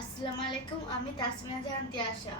আসসালামু আলাইকুম, আমি তাসমিয়া জাহান তিয়াশা।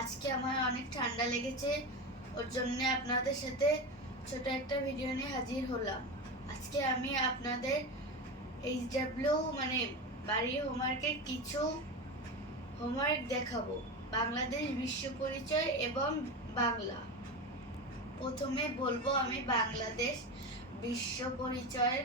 আজকে আমার অনেক ঠান্ডা লেগেছে, ওর জন্য আপনাদের সাথে ছোট একটা ভিডিও নিয়ে হাজির হলাম। আজকে আমি আপনাদের এইচডব্লিউ বাড়ির হোমওয়ার্কের কিছু হোমওয়ার্ক দেখাবো। বাংলাদেশ বিশ্ব পরিচয় এবং বাংলা। প্রথমে বলবো আমি বাংলাদেশ বিশ্ব পরিচয়ের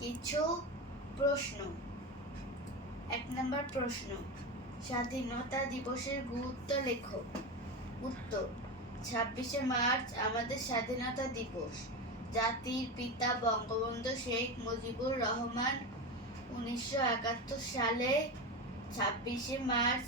কিছু প্রশ্ন। 1 নম্বর প্রশ্ন, স্বাধীনতা দিবসের গুরুত্ব লেখো। উত্তর, 26শে মার্চ আমাদের স্বাধীনতা দিবস। জাতির পিতা বঙ্গবন্ধু শেখ মুজিবুর রহমান 1971 সালে 26শে মার্চ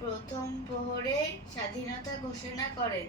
প্রথম প্রহরে স্বাধীনতা ঘোষণা করেন।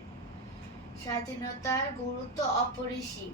স্বাধীনতার গুরুত্ব অপরিসীম।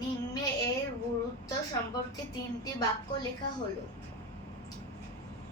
নিম্নে এর গুরুত্ব সম্পর্কে 3টি বাক্য লেখা হলো।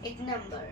1 নম্বর,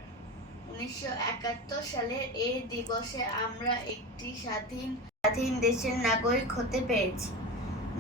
1971 সালের এই দিবসে আমরা একটি স্বাধীন দেশের নাগরিক হতে পেরেছি।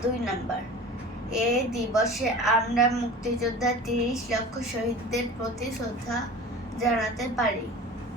2 নম্বর, এই দিবসে আমরা মুক্তিযোদ্ধা 30 লক্ষ শহীদদের প্রতি শ্রদ্ধা জানাতে পারি।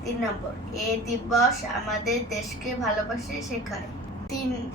3 নম্বর, এই দিবস আমাদের দেশকে ভালোবাসা শেখায়।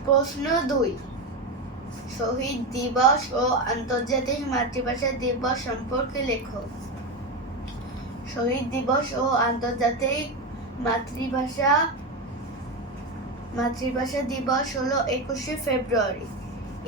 প্রশ্ন 2, শহীদ দিবস ও আন্তর্জাতিক মাতৃভাষা দিবস সম্পর্কে লেখো। শহীদ দিবস ও আন্তর্জাতিক মাতৃভাষা দিবস হলো 21শে ফেব্রুয়ারি।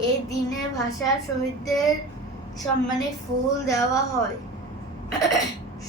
এই দিনে ভাষা শহীদদের সম্মানে ফুল দেওয়া হয়।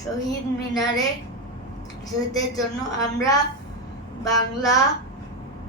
শহীদ মিনারে শহীদদের জন্য আমরা বাংলা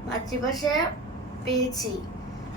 মাতৃভাষা পেয়েছি,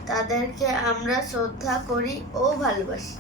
তাদেরকে আমরা শ্রদ্ধা করি ও ভালোবাসি।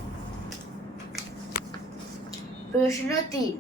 প্রশ্ন 3,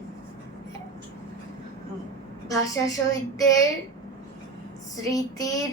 ভাষা শহীদদের স্মৃতির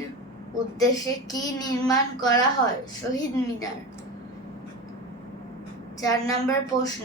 উদ্দেশ্যে কি নির্মাণ করা হয়? শহীদ মিনার। 4 নম্বর প্রশ্ন,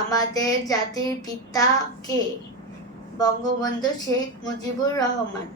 আমাদের জাতির পিতা কে? বঙ্গবন্ধু শেখ মুজিবুর রহমান।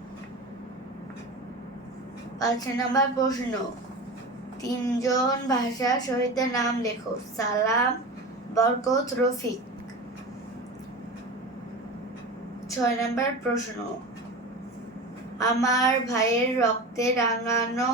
5 নম্বর প্রশ্ন, 3 জন ভাষা শহীদদের নাম লেখো। সালাম, বরকত, রফিক। 6 নম্বর প্রশ্ন, আমার ভাইয়ের রক্তে রাঙানো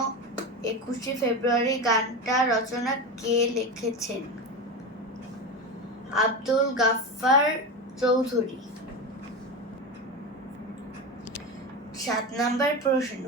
21শে ফেব্রুয়ারি গানটা রচনা কে লিখেছেন? আব্দুল গাফফার চৌধুরী। 7 নম্বর প্রশ্ন,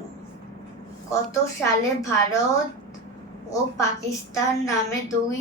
কত সালে ভারত ও পাকিস্তান নামে 2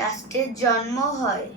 রাষ্ট্রের জন্ম হয়?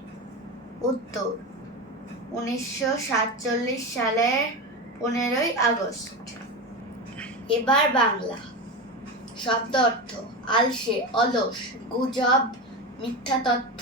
উত্তর, 1947 সালের 15ই আগস্ট। এবার বাংলা। শব্দ অর্থ: আলসে, অলস, গুজব, মিথ্যা তথ্য।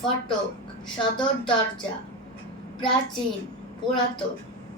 ফটক, সদর দরজা। প্রাচীন, পুরাতন।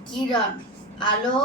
কিরণ, আলো,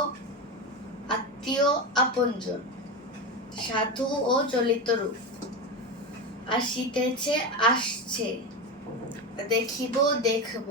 আত্মীয়, আপনজন। সাধু ও চলিত রূপ। আসিতেছে, আসছে। দেখিব, দেখব।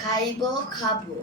খাইব, খাবো।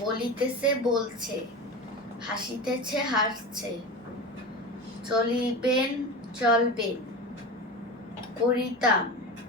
বলিতেছে, বলছে। হাসিতেছে, হাসছে। চলিবেন, চলবেন। করিতাম,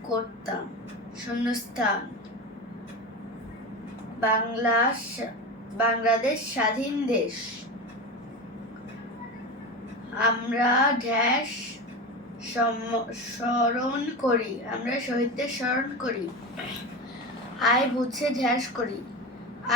করতাম। শূন্যস্থান। বাংলাদেশ স্বাধীন দেশ। আমরা স্মরণ করি, আমরা শহীদদের স্মরণ করি। আয় বুঝে ধ্যাস করি,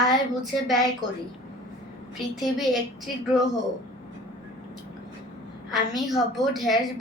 আয় বুঝে ব্যয় করি। পৃথিবী একটি গ্রহ। আমি হব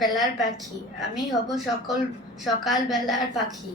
বেলার পাখি, আমি হব সকাল বেলার পাখি।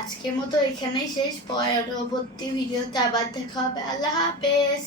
আজকের মতো এখানেই শেষ। পরবর্তী ভিডিওতে আবার দেখা হবে। আল্লাহ হাফেজ।